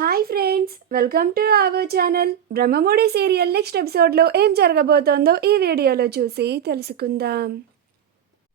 Hi friends, welcome to our channel. Brahmamudi serial next ఎపిసోడ్లో ఏం జరగబోతోందో ఈ వీడియోలో చూసి తెలుసుకుందాం.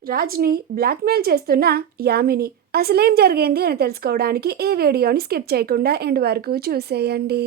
రాజ్ని బ్లాక్మెయిల్ చేస్తున్న యామిని అసలేం జరిగింది అని తెలుసుకోవడానికి ఈ వీడియోని స్కిప్ చేయకుండా ఎండ్ వరకు చూసేయండి.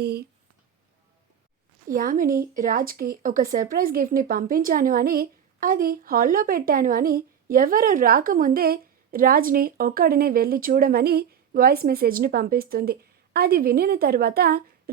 యామిని రాజ్కి ఒక సర్ప్రైజ్ గిఫ్ట్ని పంపించాను అని, అది హాల్లో పెట్టాను అని, ఎవరు రాకముందే రాజ్ని ఒక్కడినే వెళ్ళి చూడమని వాయిస్ మెసేజ్ని పంపిస్తుంది. అది వినిన తర్వాత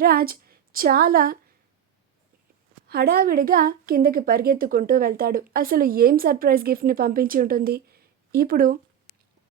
రాజ్ చాలా హడావిడిగా కిందకి పరిగెత్తుకుంటూ వెళ్తాడు. అసలు ఏం సర్ప్రైజ్ గిఫ్ట్ని పంపించి ఉంటుంది? ఇప్పుడు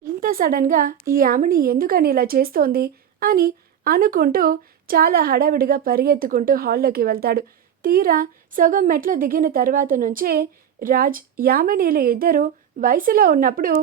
ఇంత సడన్గా ఈ ఆమెని ఎందుకని ఇలా చేస్తోంది అని అనుకుంటూ చాలా హడావిడిగా పరిగెత్తుకుంటూ హాల్లోకి వెళ్తాడు. తీరా సగం మెట్లు దిగిన తర్వాత నుంచే రాజ్ యామినీలు ఇద్దరు వయసులో ఉన్నప్పుడు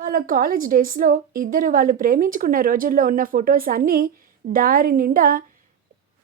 వాళ్ళ కాలేజ్ డేస్లో ఇద్దరు వాళ్ళు ప్రేమించుకున్న రోజుల్లో ఉన్న ఫొటోస్ అన్నీ దారి నిండా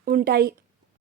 ఉంటాయి.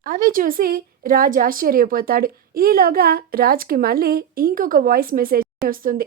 అవి చూసి రాజ్ ఆశ్చర్యపోతాడు. ఈలోగా రాజ్కి మళ్ళీ ఇంకొక వాయిస్ మెసేజ్ వస్తుంది.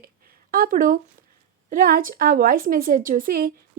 అప్పుడు రాజ్ ఆ వాయిస్ మెసేజ్ చూసి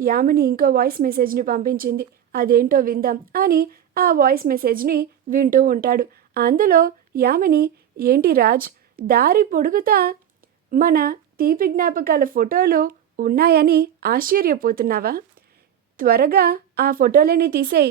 యామిని ఇంకో వాయిస్ మెసేజ్ని పంపించింది, అదేంటో విందాం అని ఆ వాయిస్ మెసేజ్ని వింటూ ఉంటాడు. అందులో యామిని, ఏంటి రాజ్, దారి పొడుగుతా మన తీపి జ్ఞాపకాల ఫోటోలు ఉన్నాయని ఆశ్చర్యపోతున్నావా? త్వరగా ఆ ఫోటోలని తీసేయి.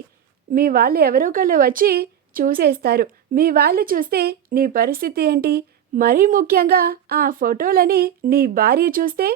మీ వాళ్ళు ఎవరో ఒకళ్ళు వచ్చి చూసేస్తారు. మీ వాళ్ళు చూస్తే నీ పరిస్థితి ఏంటి? మరీ ముఖ్యంగా ఆ ఫోటోలని నీ భార్య చూస్తే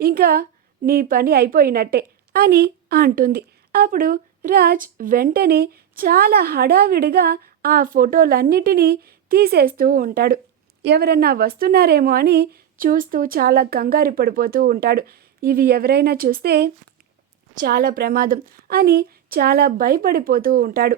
ఇంకా నీ పని అయిపోయినట్టే అని అంటుంది. అప్పుడు రాజ్ వెంటనే చాలా హడావిడిగా ఆ ఫోటోలన్నిటినీ తీసేస్తూ ఉంటాడు. ఎవరన్నా వస్తున్నారేమో అని చూస్తూ చాలా కంగారు పడిపోతూ ఉంటాడు. ఇవి ఎవరైనా చూస్తే చాలా ప్రమాదం అని చాలా భయపడిపోతూ ఉంటాడు.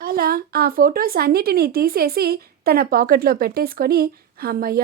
అలా ఆ ఫొటోస్ అన్నిటినీ తీసేసి తన పాకెట్లో పెట్టేసుకొని, అమ్మయ్య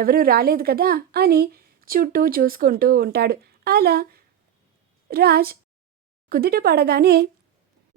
ఎవరూ రాలేదు కదా అని చుట్టూ చూసుకుంటూ ఉంటాడు. అలా రాజ్ కుదుట పడగానే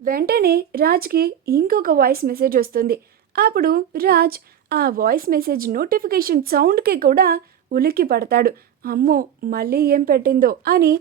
వెంటనే రాజ్కి ఇంకొక వాయిస్ మెసేజ్ వస్తుంది. అప్పుడు రాజ్ ఆ వాయిస్ మెసేజ్ నోటిఫికేషన్ సౌండ్కి కూడా ఉలిక్కి పడతాడు. అమ్మో మళ్ళీ ఏం పెట్టిందో అని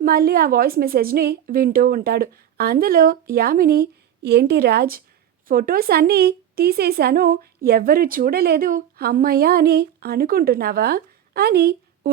మళ్ళీ ఆ వాయిస్ మెసేజ్ని వింటూ ఉంటాడు. అందులో యామిని, ఏంటి రాజ్, ఫొటోస్ అన్నీ తీసేశాను, ఎవ్వరు చూడలేదు, అమ్మయ్య అని అనుకుంటున్నావా అని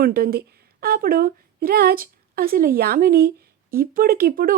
ఉంటుంది. అప్పుడు రాజ్ అసలు యామిని ఇప్పటికిప్పుడు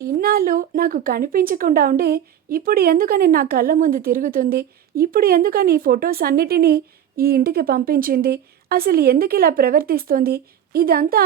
ఇన్నాళ్ళు నాకు కనిపించకుండా ఉండి ఇప్పుడు ఎందుకని నా కళ్ళ ముందు తిరుగుతుంది? ఇప్పుడు ఎందుకని ఈ ఫొటోస్ అన్నిటినీ ఈ ఇంటికి పంపించింది? అసలు ఎందుకు ఇలా ప్రవర్తిస్తోంది? ఇదంతా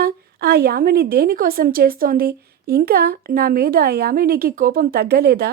ఆ యామిని దేనికోసం చేస్తోంది? ఇంకా నా మీద ఆ యామినికి కోపం తగ్గలేదా?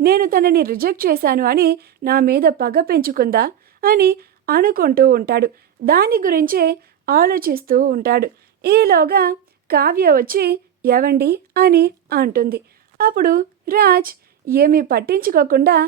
నేను తనని రిజెక్ట్ చేశాను అని నా మీద పగ పెంచుకుందా అని అనుకుంటూ ఉంటాడు. దాని గురించే ఆలోచిస్తూ ఉంటాడు. ఈలోగా కావ్య వచ్చి ఎవండి అని అంటుంది. అప్పుడు రాజ్ ఏమీ పట్టించుకోకుండా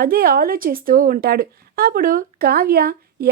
అదే ఆలోచిస్తూ ఉంటాడు. అప్పుడు కావ్య,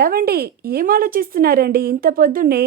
ఎవండి ఏం ఆలోచిస్తున్నారండి ఇంత పొద్దున్నే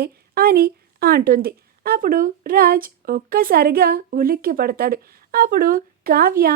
అని అంటుంది. అప్పుడు రాజ్ ఒక్కసారిగా ఉలిక్కి పడతాడు. అప్పుడు కావ్య,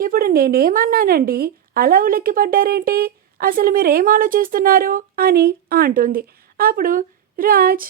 ఇప్పుడు నేనేమన్నానండి, అలా ఉలిక్కి పడ్డారేంటి, అసలు మీరేం ఆలోచిస్తున్నారు అని అంటుంది. అప్పుడు రాజ్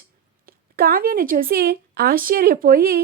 కావ్యని చూసి ఆశ్చర్యపోయి,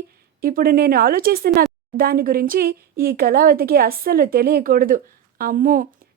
ఇప్పుడు నేను ఆలోచిస్తున్న దాని గురించి ఈ కళావతికి అస్సలు తెలియకూడదు, అమ్మో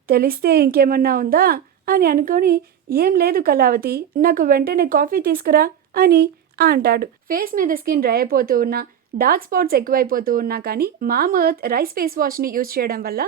తెలిస్తే ఇంకేమన్నా ఉందా అని అనుకొని, ఏం లేదు కళావతి, నాకు వెంటనే కాఫీ తీసుకురా అని అంటాడు. ఫేస్ మీద స్కిన్ డ్రై అయిపోతూ ఉన్నా, డార్క్ స్పాట్స్ ఎక్కువైపోతూ ఉన్నా కానీ మామా ఎర్త్ రైస్ ఫేస్ వాష్ని యూజ్ చేయడం వల్ల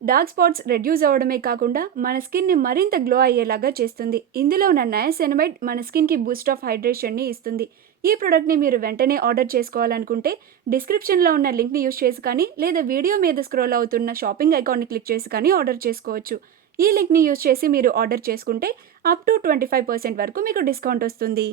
డార్క్ స్పాట్స్ రెడ్యూస్ అవ్వడమే కాకుండా మన స్కిన్ని మరింత గ్లో అయ్యేలాగా చేస్తుంది. ఇందులో ఉన్న నయాసినమైడ్ మన స్కిన్కి బూస్ట్ ఆఫ్ హైడ్రేషన్ని ఇస్తుంది. ఈ ప్రోడక్ట్ని మీరు వెంటనే ఆర్డర్ చేసుకోవాలనుకుంటే డిస్క్రిప్షన్లో ఉన్న లింక్ని యూజ్ చేసి కానీ, లేదా వీడియో మీద స్క్రోల్ అవుతున్న షాపింగ్ ఐకాన్ని క్లిక్ చేసి కానీ ఆర్డర్ చేసుకోవచ్చు. ఈ లింక్ని యూజ్ చేసి మీరు ఆర్డర్ చేసుకుంటే అప్ టు 25% వరకు మీకు డిస్కౌంట్ వస్తుంది.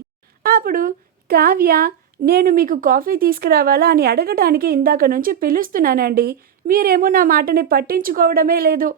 అప్పుడు కావ్య, నేను మీకు కాఫీ తీసుకురావాలా అని అడగటానికి ఇందాక నుంచి పిలుస్తున్నానండి, మీరేమో నా మాటని పట్టించుకోవడమే లేదు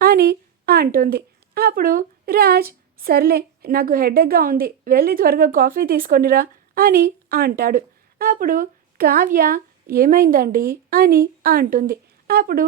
అని అంటుంది. అప్పుడు రాజ్, సర్లే నాకు హెడేక్గా ఉంది, వెళ్ళి త్వరగా కాఫీ తీసుకొనిరా అని అంటాడు. అప్పుడు కావ్య, ఏమైందండి అని అంటుంది. అప్పుడు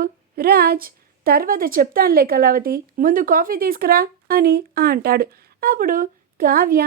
రాజ్, తర్వాత చెప్తానులే కళావతి, ముందు కాఫీ తీసుకురా అని అంటాడు. అప్పుడు కావ్య,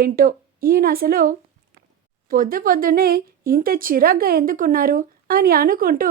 ఏంటో ఈయన అసలు పొద్దున్నే ఇంత చిరాగ్గా ఎందుకున్నారు అని అనుకుంటూ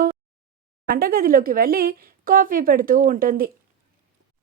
వంటగదిలోకి వెళ్ళి కాఫీ పెడుతూ ఉంటుంది.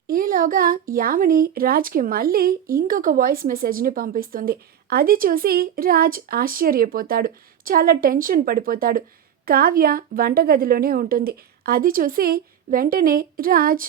ఈలోగా యామిని రాజ్కి మళ్ళీ ఇంకొక వాయిస్ మెసేజ్ని పంపిస్తుంది. అది చూసి రాజ్ ఆశ్చర్యపోతాడు, చాలా టెన్షన్ పడిపోతాడు. కావ్య వంటగదిలోనే ఉంటుంది. అది చూసి వెంటనే రాజ్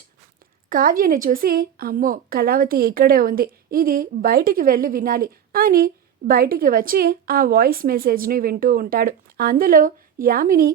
కావ్యని చూసి, అమ్మో కళావతి ఇక్కడే ఉంది, ఇది బయటికి వెళ్ళి వినాలి అని బయటికి వచ్చి ఆ వాయిస్ మెసేజ్ని వింటూ ఉంటాడు. అందులో యామిని,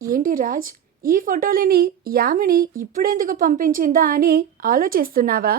ఏంటి రాజ్, ఈ ఫోటోలని యామిని ఇప్పుడెందుకు పంపించిందా అని ఆలోచిస్తున్నావా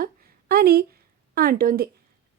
అని అంటుంది.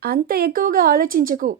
అంత ఎక్కువగా ఆలోచించకు.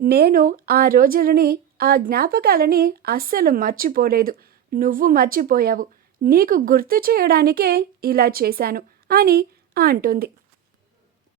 నేను ఆ రోజులని, ఆ జ్ఞాపకాలని అస్సలు మర్చిపోలేదు. నువ్వు మర్చిపోయావు. నీకు గుర్తు చేయడానికే ఇలా చేశాను అని అంటుంది.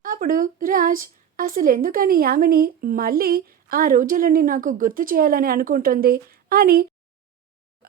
అప్పుడు రాజ్ అసలు ఎందుకని యామిని మళ్ళీ ఆ రోజులని నాకు గుర్తు చేయాలని అనుకుంటుంది అని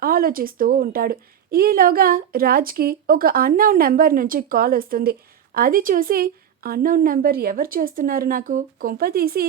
ఆలోచిస్తూ ఉంటాడు. ఈలోగా రాజ్కి ఒక అన్నౌన్ నెంబర్ నుంచి కాల్ వస్తుంది. అది చూసి అన్నౌన్ నెంబర్ ఎవరు చేస్తున్నారు నాకు, కొంపతీసి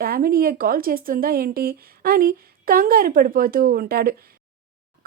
యామినియే కాల్ చేస్తుందా ఏంటి అని కంగారు పడిపోతూ ఉంటాడు.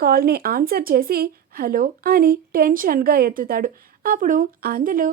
కాల్ని ఆన్సర్ చేసి హలో అని టెన్షన్గా ఎత్తుతాడు. అప్పుడు అందులో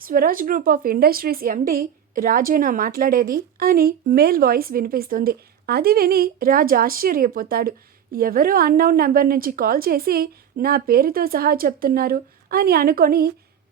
Swaraj group of industries MD రాజేనా మాట్లాడేది అని మేల్ వాయిస్ వినిపిస్తుంది. అది విని రాజ్ ఆశ్చర్యపోతాడు. ఎవరో అన్నౌన్ నెంబర్ నుంచి కాల్ చేసి నా పేరుతో సహా చెప్తున్నారు అని అనుకొని,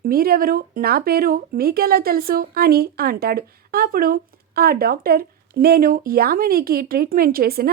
మీరెవరు, నా పేరు మీకెలా తెలుసు అని అంటాడు. అప్పుడు ఆ డాక్టర్, నేను యామినికి ట్రీట్మెంట్ చేసిన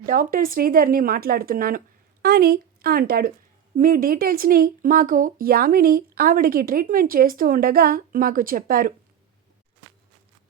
డాక్టర్ శ్రీధర్ని మాట్లాడుతున్నాను అని అంటాడు. మీ డీటెయిల్స్ని మాకు యామిని ఆవిడికి ట్రీట్మెంట్ చేస్తూ ఉండగా మాకు చెప్పారు.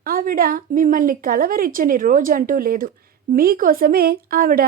ఆవిడ మిమ్మల్ని కలవరిచ్చని రోజంటూ లేదు. మీకోసమే ఆవిడ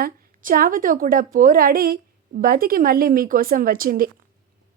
చావుతో కూడా పోరాడి బతికి మళ్ళీ మీకోసం వచ్చింది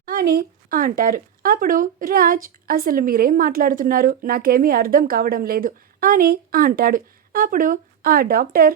అని అంటారు. అప్పుడు రాజ్ అసలు మీరేం మాట్లాడుతున్నారు, నాకేమీ అర్థం కావడం లేదు అని అంటాడు. అప్పుడు ఆ డాక్టర్,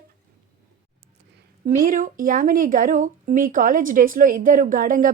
మీరు యామిని గారు మీ కాలేజ్ డేస్లో ఇద్దరు గాఢంగా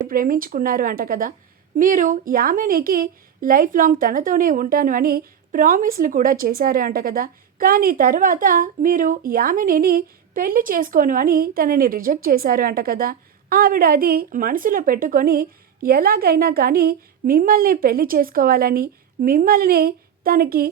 ప్రేమించుకున్నారు అంట కదా, మీరు యామినికి లైఫ్ లాంగ్ తనతోనే ఉంటాను అని ప్రామిస్లు కూడా చేశారు అంట కదా, కానీ తర్వాత మీరు యామినిని పెళ్లి చేసుకోను అని తనని రిజెక్ట్ చేశారు అంట కదా. ఆవిడ అది మనసులో పెట్టుకొని ఎలాగైనా కానీ మిమ్మల్ని పెళ్లి చేసుకోవాలని, మిమ్మల్ని తనకి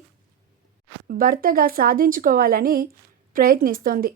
భర్తగా సాధించుకోవాలని ప్రయత్నిస్తోంది.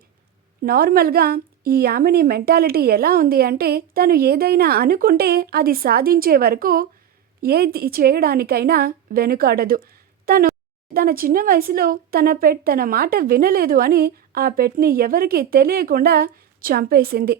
నార్మల్గా ఈ యామిని మెంటాలిటీ ఎలా ఉంది అంటే, తను ఏదైనా అనుకుంటే అది సాధించే వరకు ఏది చేయడానికైనా వెనుకాడదు. తను తన చిన్న వయసులో తన మాట వినలేదు అని ఆ పెట్ని ఎవరికి తెలియకుండా చంపేసింది.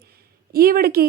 ఈవిడికి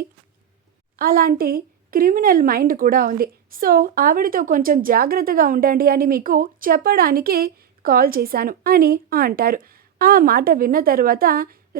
అలాంటి క్రిమినల్ మైండ్ కూడా ఉంది. సో ఆవిడతో కొంచెం జాగ్రత్తగా ఉండండి అని మీకు చెప్పడానికి కాల్ చేశాను అని అంటారు. ఆ మాట విన్న తర్వాత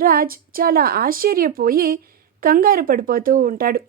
రాజ్ చాలా ఆశ్చర్యపోయి కంగారు పడిపోతూ ఉంటాడు.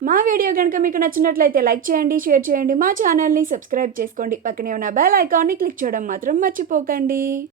మా వీడియో కనుక మీకు నచ్చినట్లయితే లైక్ చేయండి, షేర్ చేయండి, మా ఛానల్ని సబ్స్క్రైబ్ చేసుకోండి. పక్కనే ఉన్న బెల్ ఐకాన్ని క్లిక్ చేయడం మాత్రం మర్చిపోకండి.